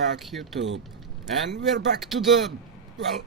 back, YouTube. And we're back to the, well,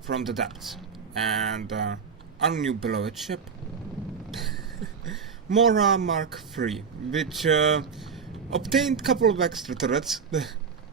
from the depths. And our new beloved ship. Mora Mark III, which obtained a couple of extra turrets.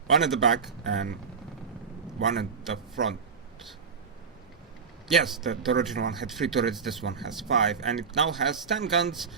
One at the back and one at the front. Yes, the original one had 3 turrets, this one has 5. And it now has 10 guns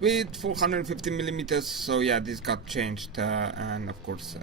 with 450mm, so yeah, this got changed, and of course,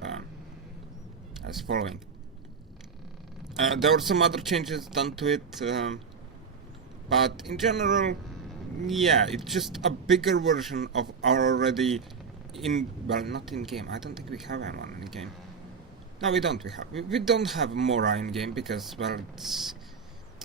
as following. There were some other changes done to it, but in general, yeah, it's just a bigger version of our already well, not in game. I don't think we have anyone in game. No, we don't. We don't have Mora in game because, well,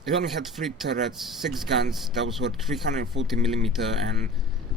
it only had 3 turrets, 6 guns. Those were 340mm, and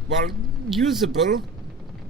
while usable,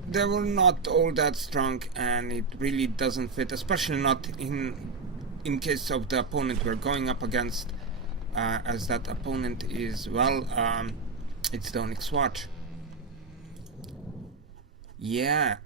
they were not all that strong, and it really doesn't fit, especially not in case of the opponent we're going up against, as that opponent is, well, it's the Onyx Watch. Yeah.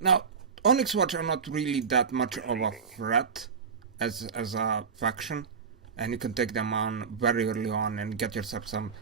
Now, Onyx Watch are not really that much of a threat as a faction, and you can take them on very early on and get yourself some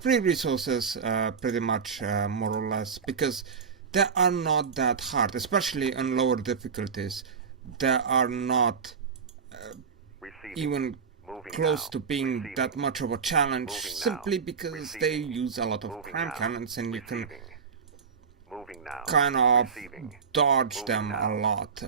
free resources, pretty much, more or less, because they are not that hard, especially on lower difficulties. They are not even close to being that much of a challenge, simply because they use a lot of cram cannons and you can kind of dodge them a lot.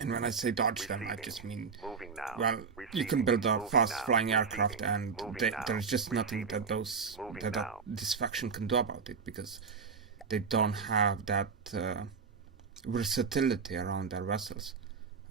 And when I say dodge them, I just mean, well, you can build a fast-flying aircraft, and there's just nothing that this faction can do about it, because they don't have that versatility around their vessels.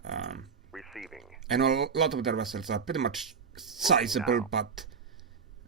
And a lot of their vessels are pretty much sizable, but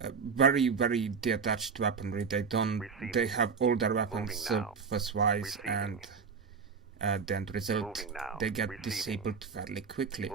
very, very detached weaponry. They have all their weapons surface-wise, and the end result, they get disabled fairly quickly.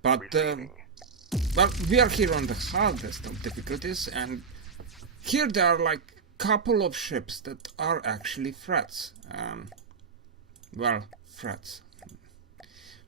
But, well, we are here on the hardest of difficulties, and here there are like a couple of ships that are actually threats. Well, threats.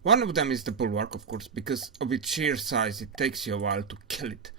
One of them is the Bulwark, of course, because of its sheer size, it takes you a while to kill it.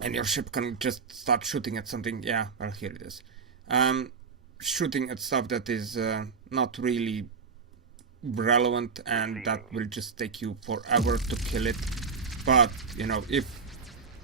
And your ship can just start shooting at something. Yeah, well, here it is. Shooting at stuff that is not really relevant, and that will just take you forever to kill it. But, you know, if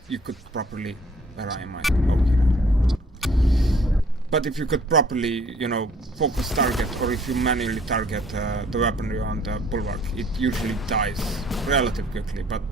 you could properly... Where am I? Oh, here. But if you could properly, you know, focus target, or if you manually target the weaponry on the Bulwark, it usually dies relatively quickly. But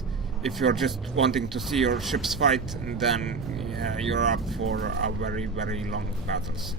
if you're just wanting to see your ships fight, then yeah, you're up for a very, very long battles,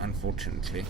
unfortunately.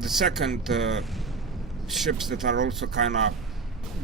The second ships that are also kind of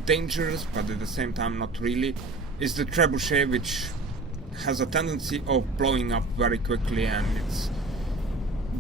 dangerous, but at the same time not really, is the Trebuchet, which has a tendency of blowing up very quickly, and it's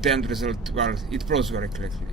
the end result, well, it blows very quickly.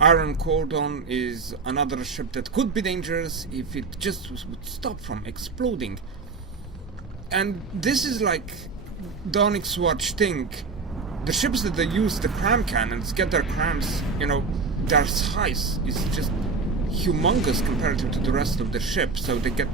Iron Cordon is another ship that could be dangerous if it just would stop from exploding. And this is like the Onyx Watch thing. The ships that they use the cram cannons get their crams, you know, their size is just humongous compared to the rest of the ship, so they get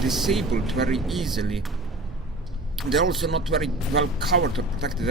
disabled very easily. They're also not very well covered or protected.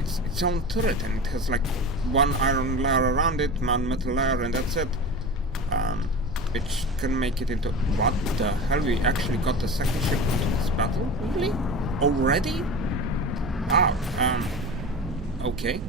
It's its own turret, and it has like one iron layer around it, one metal layer, and that's it. Which can make it into... What the hell? We actually got the second ship into this battle? Really? Already? Wow. Okay.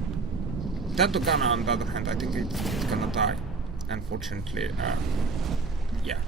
That Dogana, on the other hand, I think it's gonna die. Unfortunately. Yeah.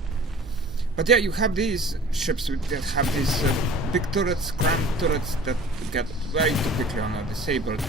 But yeah, you have these ships that have these big turrets, cram turrets that get very quickly on a disabled.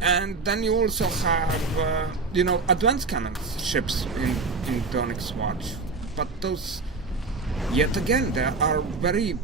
And then you also have, you know, advanced cannon ships in the Onyx Watch. But those, yet again, they are very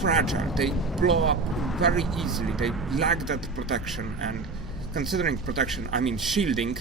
fragile. They blow up very easily. They lack that protection, and considering protection, I mean shielding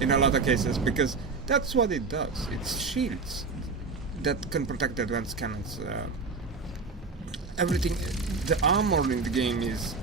in a lot of cases, because that's what it does. It's shields that can protect the advanced cannons. Everything, the armor in the game is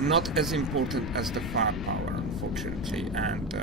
not as important as the firepower, unfortunately, and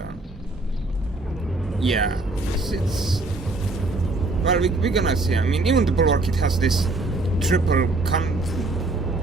yeah, it's well, we're gonna see. I mean, even the Bulwark, it has this triple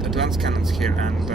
advanced cannons here, and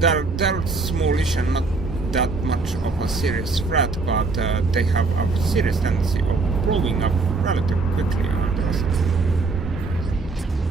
they're smallish and not that much of a serious threat, but they have a serious tendency of blowing up relatively quickly under us.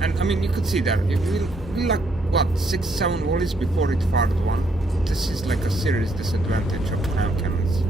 And I mean, you could see that it will like what 6-7 volleys before it fired one. This is like a serious disadvantage of hand cannons.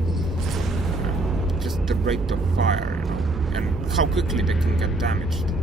Just the rate of fire, you know, and how quickly they can get damaged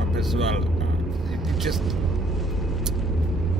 up as well. It just,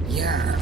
yeah.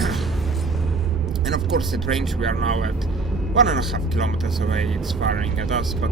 And of course, at range, we are now at 1.5 kilometers away. It's firing at us, but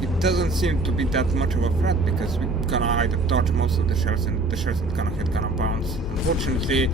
it doesn't seem to be that much of a threat because we're gonna either dodge most of the shells, and the shells that gonna hit gonna bounce. Unfortunately,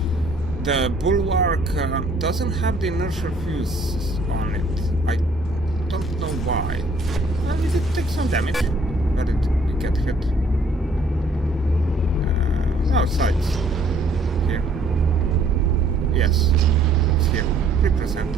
the Bulwark doesn't have the inertial fuse on it. I don't know why. Well, we did take some damage. Where did we get hit? Oh, sides. Here. Yes. It's here. 3%.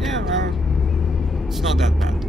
Yeah, well, it's not that bad.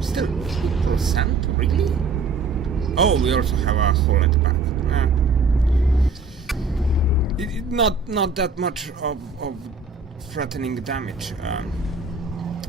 Still, 2%? Really? Oh, we also have a hole at the back. Not that much of threatening damage.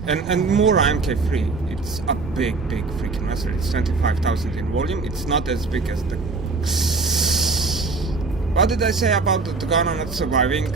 And more MK3. It's a big freaking vessel. It's 25,000 in volume. It's not as big as the... What did I say about the gunner not surviving?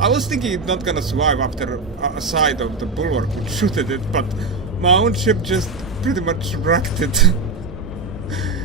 I was thinking it's not gonna survive after a side of the Bulwark would shoot at it, but my own ship just pretty much wrecked it.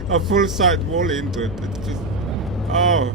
A full side volley into it. It's just... Oh.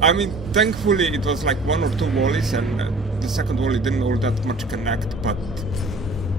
I mean, thankfully it was like 1 or 2 volleys, and the second volley didn't all that much connect, but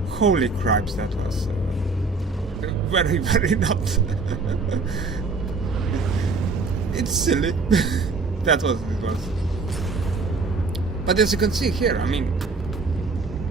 holy cripes, that was very not. It's silly. That's what it was. But as you can see here, I mean,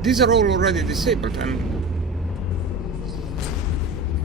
these are all already disabled, and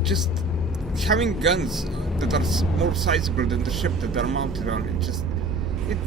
just having guns that are more sizable than the ship that they're mounted on, it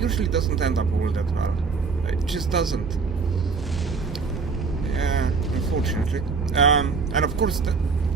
usually doesn't end up all that well. It just doesn't. Yeah, unfortunately. And of course,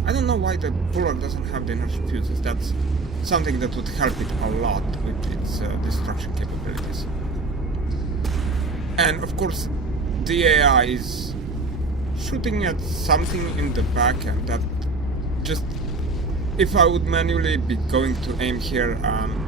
I don't know why the Bulwark doesn't have the inertial fuses. That's something that would help it a lot with its destruction capabilities. And of course, the AI is shooting at something in the back, and that just... If I would manually be going to aim here,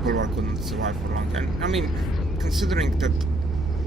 Bulwark wouldn't survive for long. And I mean, considering that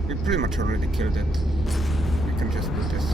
we pretty much already killed it, we can just do this.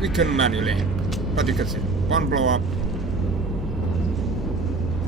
We can manually aim, but you can see, one blow up.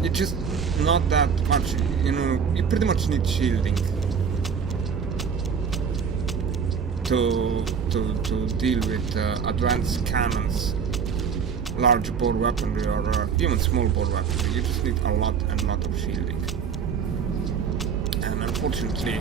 It's just not that much, you know, you pretty much need shielding to deal with advanced cannons, large bore weaponry, or even small bore weaponry. You just need a lot of shielding. And unfortunately,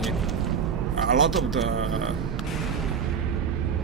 a lot of the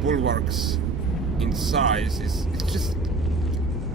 Bulwarks in size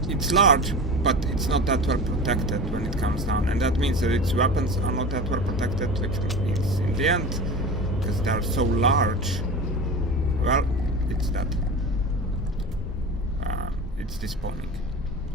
it's large, but it's not that well protected when it comes down, and that means that its weapons are not that well protected, which means in the end, because they're so large, well, it's that. It's despawning.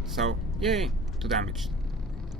So, yay, 2 damage.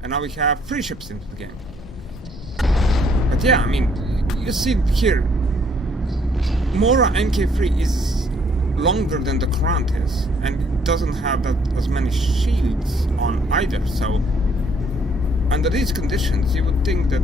And now we have 3 ships into the game. But yeah, I mean, you see here, Mora MK3 is longer than the Courant is, and it doesn't have as many shields on either, so under these conditions you would think that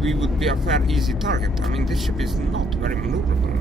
we would be a fair easy target. I mean, this ship is not very maneuverable.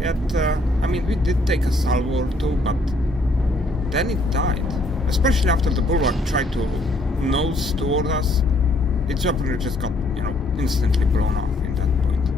Yet, I mean, we did take a salvo or 2, but then it died. Especially after the Bulwark tried to nose toward us, its weaponry just got, you know, instantly blown off in that point.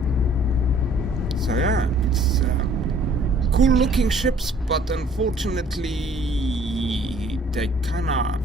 So yeah, it's cool looking ships, but unfortunately they kinda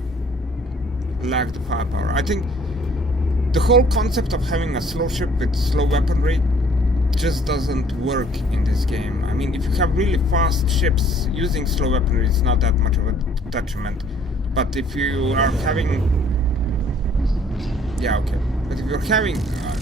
lack the firepower. I think the whole concept of having a slow ship with slow weaponry just doesn't work in this game. I mean, if you have really fast ships, using slow weaponry is not that much of a detriment. But if you are having... Yeah, okay. But if you're having,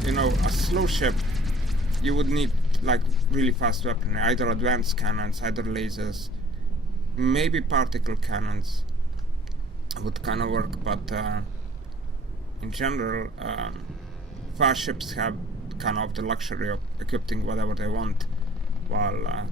you know, a slow ship, you would need like really fast weaponry, either advanced cannons, either lasers, maybe particle cannons would kind of work, but in general, fast ships have kind of the luxury of equipping whatever they want, while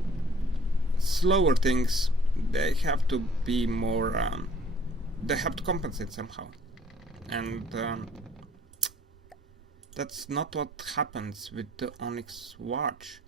slower things, they have to be more, they have to compensate somehow, and that's not what happens with the Onyx Watch.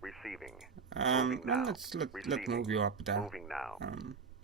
Receiving. Well, let's move you up there. Moving now.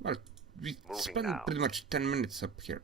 Well, we spent now. pretty much 10 minutes up here,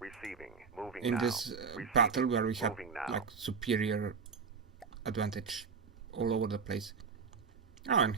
Receiving. Moving in now. this Receiving. battle where we had Moving now. like superior advantage all over the place. Oh, and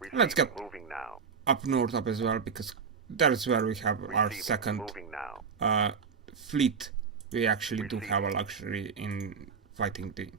Receiving. let's get Moving now. up north up as well, because that is where we have our Receiving. second Moving now. fleet. We actually do have a Receiving. luxury in fighting the...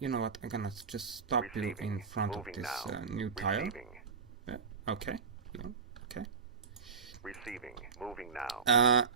You know what, I'm gonna just stop you Receiving. in front of Moving this now. new tile. Receiving. Yeah, okay. Yeah, okay. Receiving. Moving now.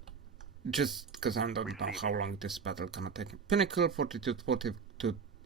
Just because I don't know how long this battle gonna take. Pinnacle, 42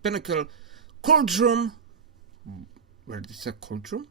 Pinnacle, Cauldron. Where did it say Cauldron?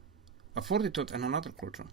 A Fortitude and another Cauldron.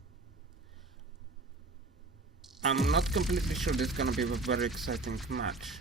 I'm not completely sure this is gonna be a very exciting match.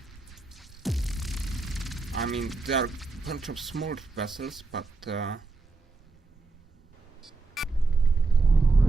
I mean, there are a bunch of small vessels, but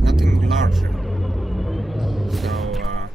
nothing larger. So,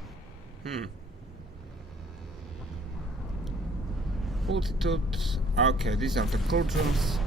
Fortitude. Okay, these are the cauldrons.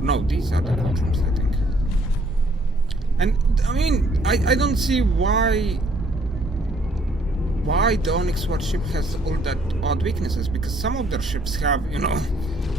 No, these are the cauldrons, I think. And I mean, I don't see why the Onyx Watch ship has all that odd weaknesses, because some of their ships have, you know,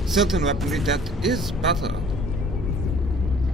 certain weaponry that is better.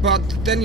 But then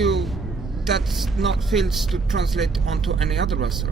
that's not fails to translate onto any other vessel.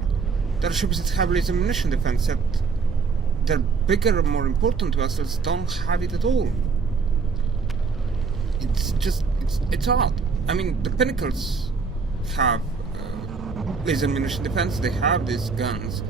There are ships that have laser ammunition defense that their bigger, more important vessels don't have it at all. It's just, it's odd. I mean, the Pinnacles have laser ammunition defense, they have these guns,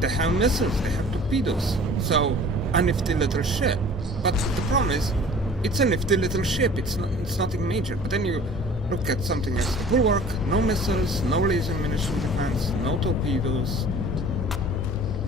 they have missiles, they have torpedoes, so a nifty little ship. But the problem is, it's a nifty little ship, it's nothing major. But then you look at something as the Bulwark, no missiles, no laser ammunition defense, no torpedoes,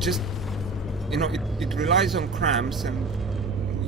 just, you know, it relies on crams and,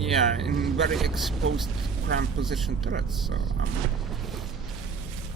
yeah, in very exposed cram position turrets, so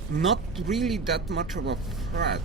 not really that much of a threat,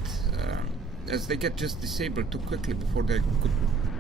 as they get just disabled too quickly before they could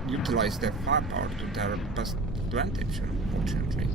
utilize their firepower to their best advantage, unfortunately.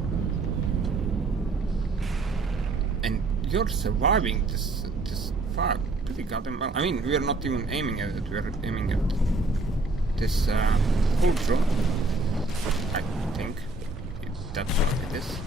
And you're surviving this fire pretty goddamn well. I mean, we're not even aiming at it, we're aiming at this cauldron, I think. That's what it is.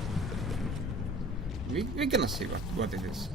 We're gonna see what it is.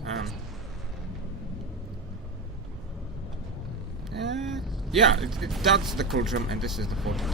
Yeah, that's the cauldron, and this is the Fortitude.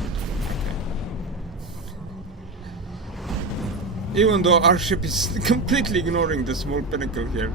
Okay. Even though our ship is completely ignoring the small pinnacle here.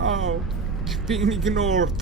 Oh, being ignored.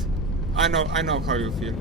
I know how you feel.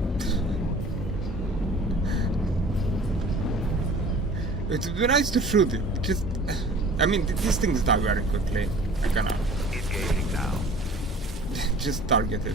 It would be nice to shoot it. Just, I mean, these things die very quickly. I'm gonna Engaging now. just target it.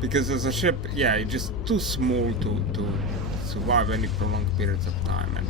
Because as a ship, yeah, it's just too small to survive any prolonged periods of time. And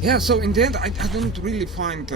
yeah, so in the end, I don't really find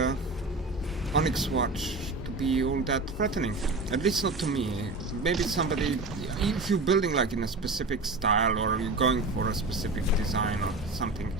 Onyx Watch to be all that threatening. At least not to me. Maybe somebody, if you're building like in a specific style, or you're going for a specific design or something,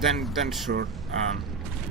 then sure.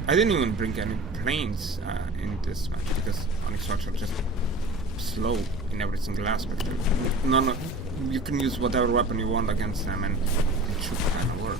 I didn't even bring any planes in this match, because Onyx Watch are just slow in every single aspect. You can use whatever weapon you want against them, and it should kind of work.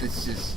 This is...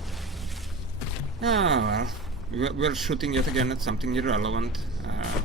well, we're shooting yet again at something irrelevant,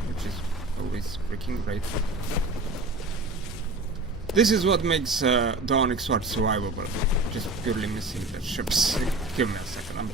which is always freaking great. This is what makes the Onyx Watch survivable, just purely missing the ships. Give me a second, I'm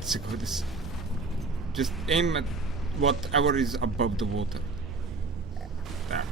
sick of this. Just aim at whatever is above the water. There.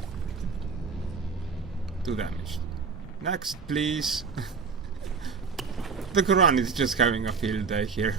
2 damage. Next, please. The Quran is just having a field day here.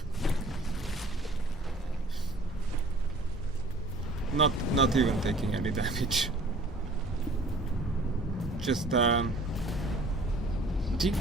Not even taking any damage. Just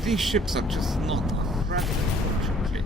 these ships are just not a threat, unfortunately.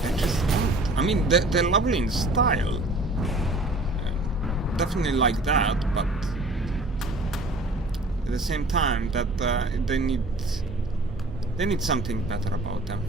They're just not. I mean, they're lovely in style. Definitely like that, but at the same time, that they need something better about them.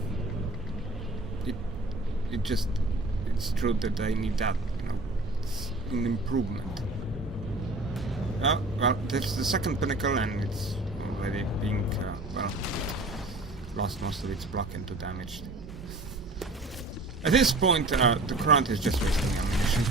It's true that they need that, you know, an improvement. Well, there's the second pinnacle, and it's already being lost most of its block into damage. At this point, the Current is just wasting ammunition.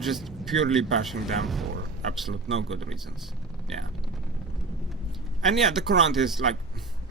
Just purely bashing them for absolute no good reasons. Yeah. And yeah, the Current is like,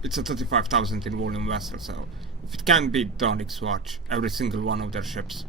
it's a 35,000 in volume vessel, so if it can beat the Onyx Watch, every single one of their ships,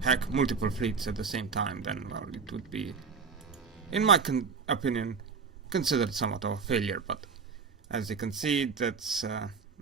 heck, multiple fleets at the same time, then, well, it would be, in my opinion, considered somewhat of a failure, but as you can see, that's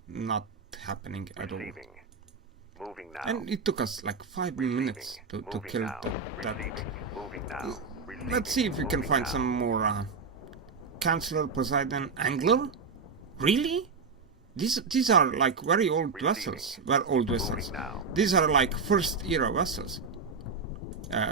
not happening at all. Moving now. And it took us like 5 minutes to kill that. Let's see if we can find some more Chancellor, Poseidon, Angler? Really? These are like very old vessels. Well, old vessels. These are like first era vessels.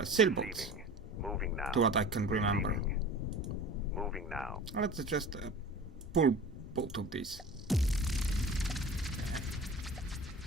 Sailboats. To what I can remember. Moving now. Let's just pull both of these.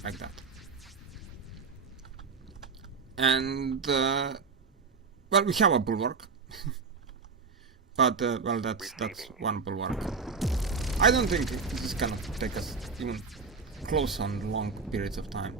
Like that. And well, we have a bulwark. But well, that's one bulwark. I don't think this is gonna take us even close on long periods of time.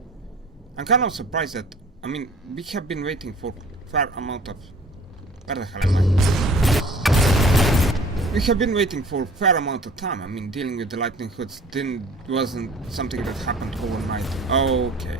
I'm kind of surprised that, I mean, we have been waiting for fair amount of... Where the hell am I? We have been waiting for fair amount of time. I mean, dealing with the lightning hoods wasn't something that happened overnight. Okay.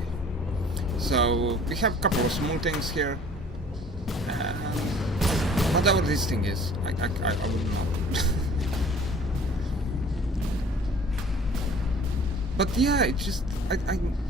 So, we have a couple of small things here. Whatever this thing is, I wouldn't know. But yeah, it just, I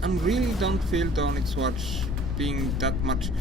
really don't feel the Onyx Watch being that much.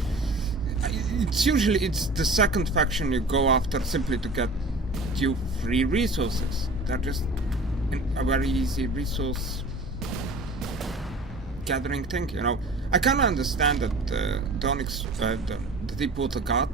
It's usually the second faction you go after simply to get you free resources. They're just a very easy resource gathering thing, you know. I kind of understand that the Onyx, the Deepwater God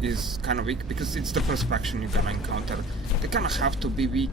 is kind of weak because it's the first faction you're gonna encounter. They kind of have to be weak.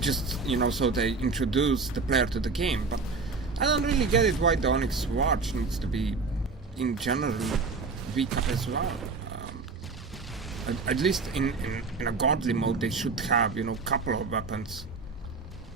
Just, you know, so they introduce the player to the game, but I don't really get it why the Onyx Watch needs to be, in general, weak as well. At least in a godly mode, they should have, you know, a couple of weapons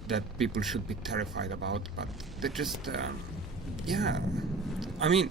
that people should be terrified about, but they just, yeah. I mean,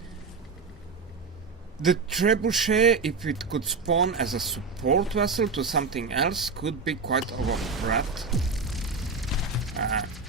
the trebuchet, if it could spawn as a support vessel to something else, could be quite of a threat.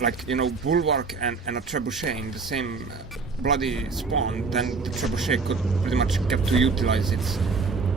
Like, you know, bulwark and a trebuchet in the same bloody spawn, then the trebuchet could pretty much get to utilize its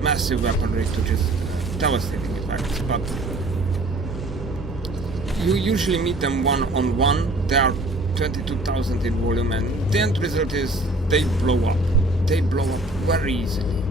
massive weaponry to just devastating effects. But you usually meet them one-on-one. They are 22,000 in volume, and the end result is they blow up. They blow up very easily.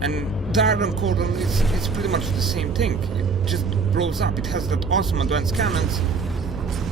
And the Iron Cordon is pretty much the same thing. It just blows up. It has that awesome advanced cannons,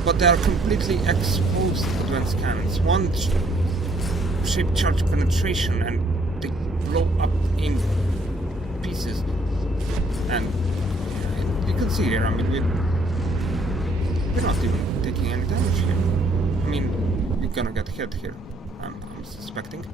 but they are completely exposed advanced cannons. One shape charge penetration and they blow up in pieces. And you can see here, I mean, we're not even taking any damage here. I mean, we're gonna get hit here, I'm suspecting.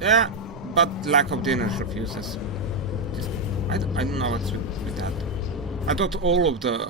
Yeah, but lack of the inertial fuses. Just, I don't know what's with that. I thought all of the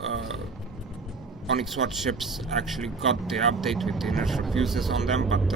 Onyx Watch ships actually got the update with the inertial fuses on them, but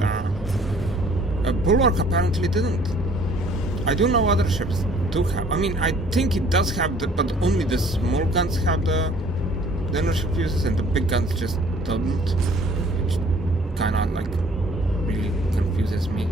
Bulwark apparently didn't. I do know other ships do have. I mean, I think it does have the, but only the small guns have the inertial fuses, and the big guns just don't, which kind of like really confuses me.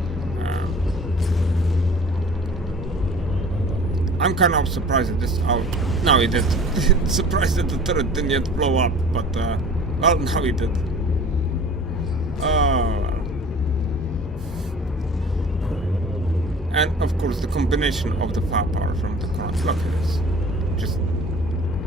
I'm kind of surprised at this. Oh, now it did. Surprised that the turret didn't yet blow up, but well, now it did. And of course, the combination of the firepower from the current. Look at this. Just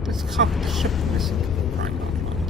there's half of the ship missing. Crying out loud.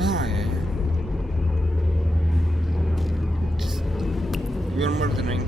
Ah, yeah. Just we're murdering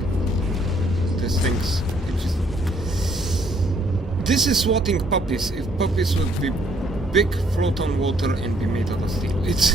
these things. This is swatting puppies. If puppies would be big, float on water, and be made out of steel. It's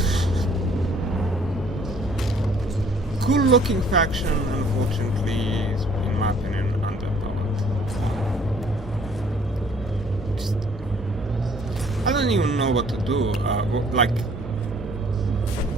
cool-looking faction, unfortunately, is, in my opinion, underpowered. Just, I don't even know what to do. Like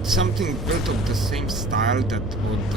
something built of the same style that would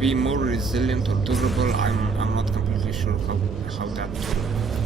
be more resilient or durable. I'm not completely sure how that would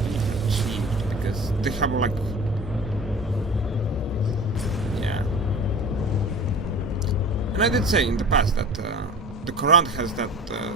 be achieved, because they have like, yeah. And I did say in the past that the Courant has that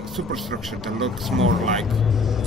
superstructure that looks more like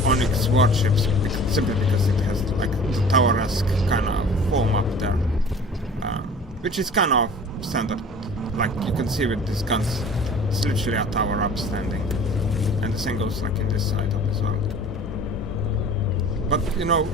Onyx Watch ships, simply because it has like the tower-esque kind of form up there, which is kind of standard. Like you can see with these guns, it's literally a tower up standing, and the same goes like in this side up as well. But you know,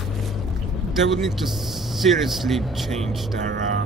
they would need to seriously change their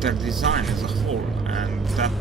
design as a whole, and that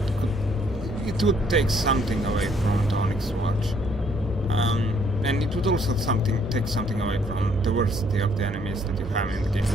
it would take something away from the Onyx Watch, and it would also take something away from the diversity of the enemies that you have in the game.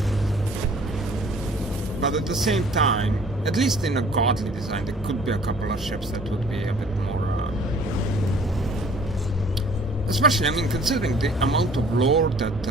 But at the same time, at least in a godly design, there could be a couple of ships that would be a bit more... especially, I mean, considering the amount of lore that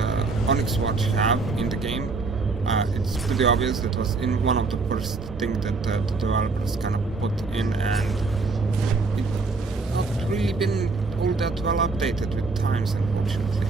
Onyx Watch have in the game, it's pretty obvious that was in one of the first things that the developers kind of put in, and it's not really been all that well updated with times, unfortunately.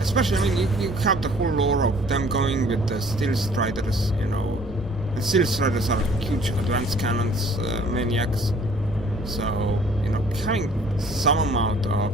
Especially, I mean, you have the whole lore of them going with the Steel Striders, you know. And Steel Striders are huge advanced cannons, maniacs. So, you know, having some amount of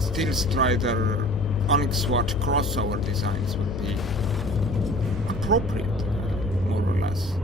Steel Strider Onyx Watch crossover designs would be appropriate, more or less.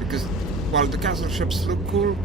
Because while the castle ships look cool,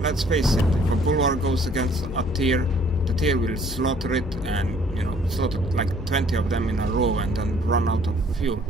let's face it, if a bulwark goes against a tier, the tier will slaughter it, and, you know, slaughter like 20 of them in a row and then run out of fuel.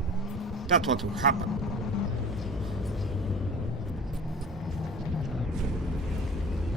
That's what will happen.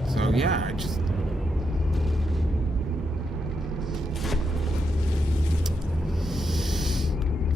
So yeah, I just...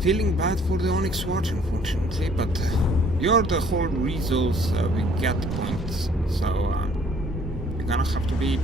feeling bad for the Onyx Watch, unfortunately, but you're the whole resource we get points, so you're gonna have to be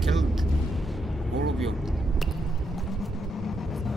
killed, all of you.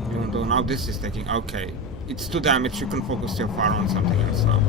Even though now this is taking... okay, it's 2 damage, you can focus your fire on something else now.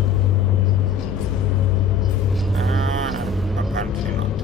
Apparently not.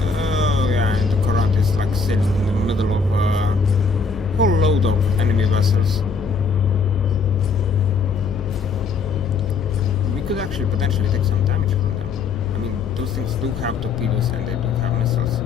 Oh yeah, and the Courant is like sitting in the middle of a whole load of enemy vessels. We could actually potentially take some damage from them. I mean, those things do have torpedoes and they do have missiles.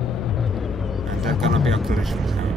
And there's gonna be a collision happening.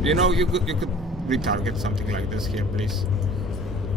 You know, you could retarget something like this here, please.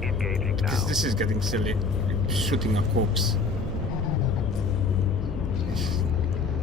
Engaging now. Because this is getting silly. You're shooting a corpse.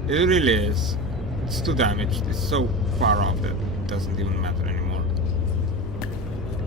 It really is. It's too damaged. It's so far off that it doesn't even matter anymore.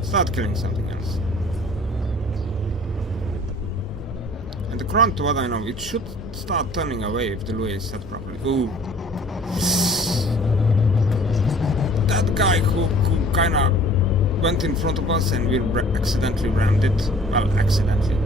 Start killing something else. And the Courant, what I know, it should start turning away if the Louis is set properly. Ooh. That guy who kind of went in front of us and we accidentally rammed it. Well, accidentally.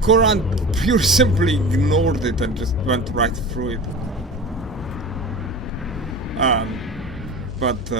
Courant pure simply ignored it and just went right through it. But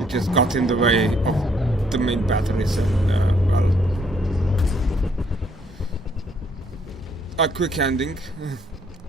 it just got in the way of the main batteries and, well, a quick ending.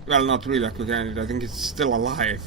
Well, not really a quick ending. I think it's still alive.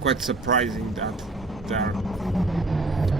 Quite surprising that there.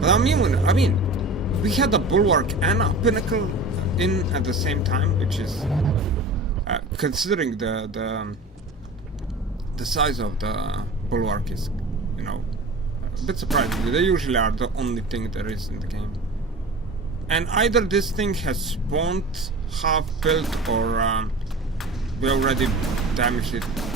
But I mean, we had a bulwark and a pinnacle in at the same time, which is considering the size of the bulwark is, you know, a bit surprising. They usually are the only thing there is in the game. And either this thing has spawned half built, or we already damaged it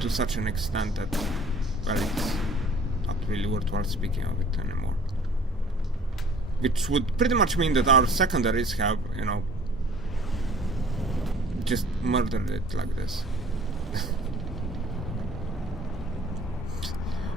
to such an extent that, well, it's not really worthwhile speaking of it anymore. Which would pretty much mean that our secondaries have, you know, just murdered it like this.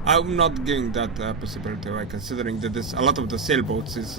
I'm not giving that possibility away, considering that a lot of the sailboats is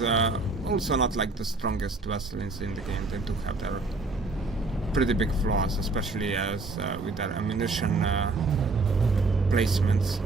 also not like the strongest vessels in the game. They do have their pretty big flaws, especially as with their ammunition placements.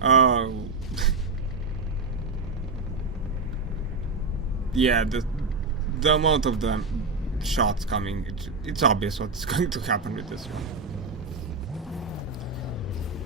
Oh, yeah, the amount of the shots coming, it's obvious what's going to happen with this one.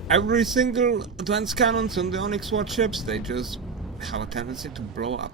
Every single advanced cannons on the Onyx Watch ships, they just have a tendency to blow up.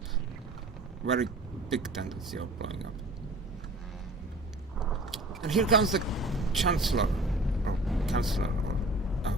Very big tendency of blowing up. And here comes the Chancellor, or Chancellor, or... oh,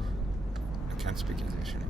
I can't speak English anymore.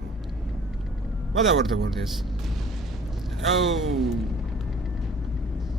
Whatever the word is. Oh...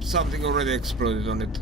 something already exploded on it.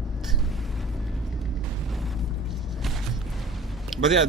But yeah,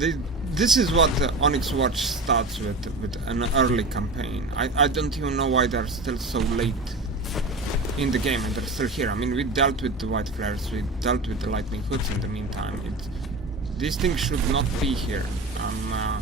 this is what Onyx Watch starts with an early campaign. I don't even know why they're still so late in the game and they're still here. I mean, we dealt with the white flares, we dealt with the lightning hoods in the meantime. These things should not be here. I'm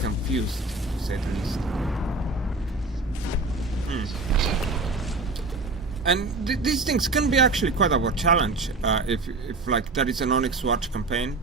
confused, to say the least. And these things can be actually quite of a challenge if like there is an Onyx Watch campaign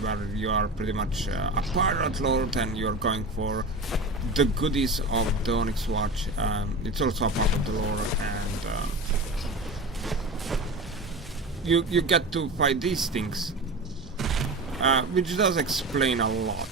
where you are pretty much a pirate lord and you're going for the goodies of the Onyx Watch. It's also a part of the lore, and you get to fight these things, which does explain a lot.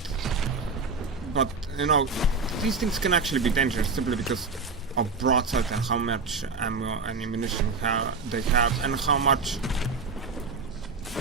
But you know, these things can actually be dangerous simply because of broadside and how much ammo and ammunition they have, and how much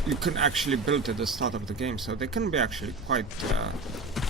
you can actually build at the start of the game. So they can be actually quite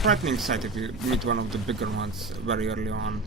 frightening sight if you meet one of the bigger ones very early on,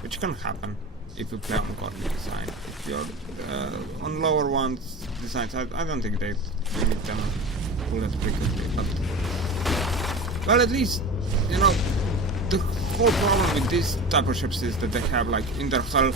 which can happen if you play on godly design. If you're on lower ones designs, I don't think they meet them all that frequently. But well, at least you know. The whole problem with these type of ships is that they have, like, in their hull,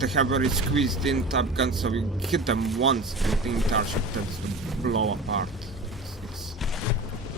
they have very squeezed in type guns, so you hit them once and the entire ship tends to blow apart.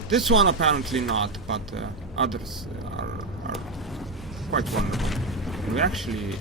This one apparently not, but others are quite vulnerable. We actually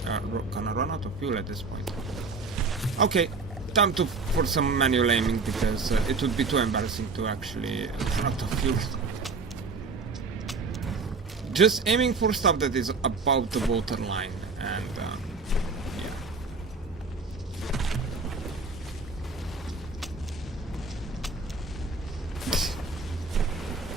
gonna run out of fuel at this point. Okay, time for some manual aiming, because it would be too embarrassing to actually run out of fuel. Just aiming for stuff that is above the waterline, and yeah.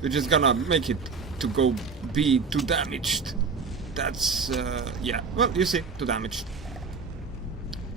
We're just gonna make it to go be too damaged. That's yeah. Well, you see, too damaged.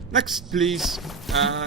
Next, please.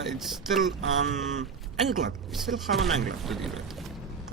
It's still an angler. We still have an angler to deal with.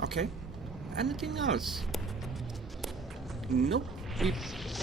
Okay. Anything else? Nope. We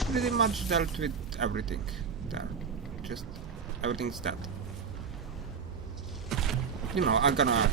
pretty much dealt with everything there. Just everything's dead. You know, I'm gonna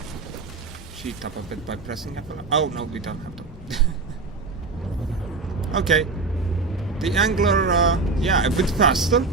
cheat up a bit by pressing F11. Oh no, we don't have to. Okay. The angler, yeah, a bit faster.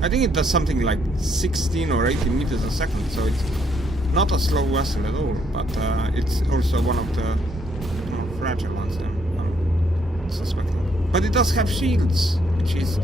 I think it does something like 16 or 18 meters a second, so it's not a slow vessel at all, but it's also one of the fragile ones, I'm suspecting. But it does have shields, which is...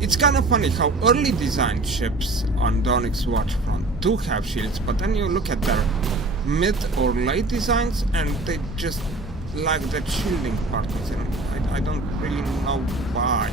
It's kind of funny how early designed ships on the Onyx Watch front do have shields, but then you look at their mid or late designs and they just lack that shielding part. I don't really know why.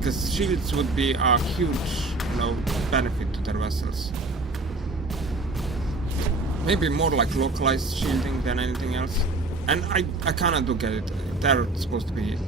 because shields would be a huge, benefit to their vessels. Maybe more like localized shielding than anything else. And I kinda do get it. They're supposed to be,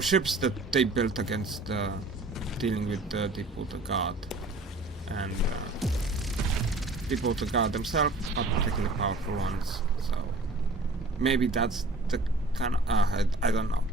ships that they built against dealing with the Deepwater Guard. And Deepwater Guard themselves are particularly powerful ones. So maybe that's the kind of... I don't know.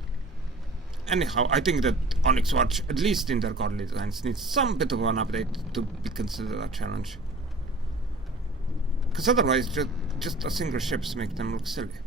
Anyhow, I think that Onyx Watch, at least in their godly designs, needs some bit of an update to be considered a challenge. Because otherwise, just a single ships make them look silly.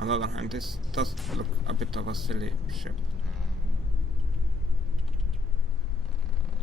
On the other hand, this does look a bit of a silly ship.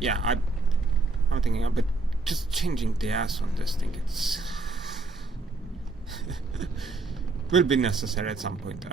Yeah, I'm thinking a bit just changing the ass on this thing. It's will be necessary at some point.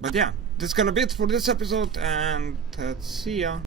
But yeah, this is gonna be it for this episode, and see ya.